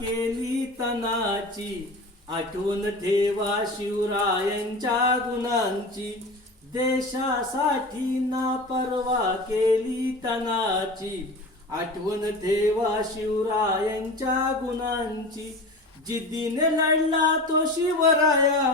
केली तनाची, आठवण ठेवा शिवरायांच्या गुणांची. देशासाठी ना परवा केली तनाची, आठवण ठेवा शिवरायांच्या गुणांची. जिद्दीने लढला तो शिवराया,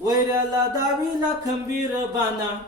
वैऱ्याला दाविला खंबीर बाणा.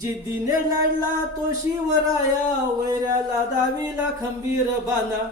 जिद्दीने लढला तो शिवराया, वैऱ्याला दाविला खंबीर बाणा.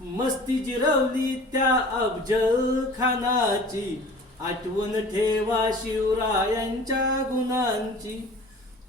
मस्ती जिरवली त्या अफजल खानाची, आठवण ठेवा शिवरायांच्या गुणांची.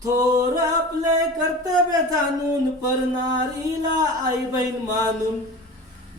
थोर आपले कर्तव्य जाणून, परनारीला आई बहीण मानून,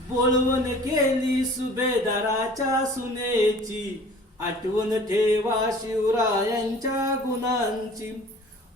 बोलवण केली सुभेदाराच्या सुनेची, आठवण ठेवा शिवरायांच्या गुणांची.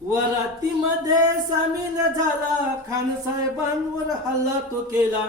वरातीमध्ये सामील झाला, खानसाहेबांवर हल्ला तो केला.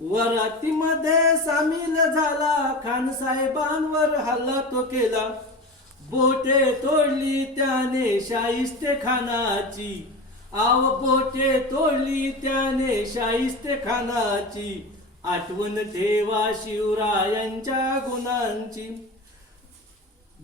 वरातीमध्ये सामील झाला, खानसाहेबांवर हल्ला तो केला. बोटे तोडली त्याने शाहिस्ते खानाची, बोटे तोडली त्याने शाहिस्ते खानाची, आठवण ठेवा शिवरायांच्या गुणांची.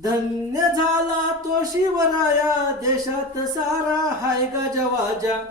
धन्य झाला तो शिवराया, देशात सारा हाय गाजवाजा.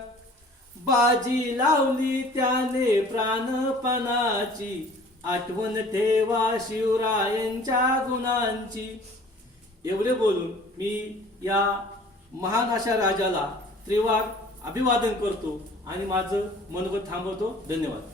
बाजी लावली त्याने प्राणपणाची, आठवण ठेवा शिवरायांच्या गुणांची. एवढे बोलून मी या महान अशा राजाला त्रिवार अभिवादन करतो आणि माझं मनोगत थांबवतो. धन्यवाद.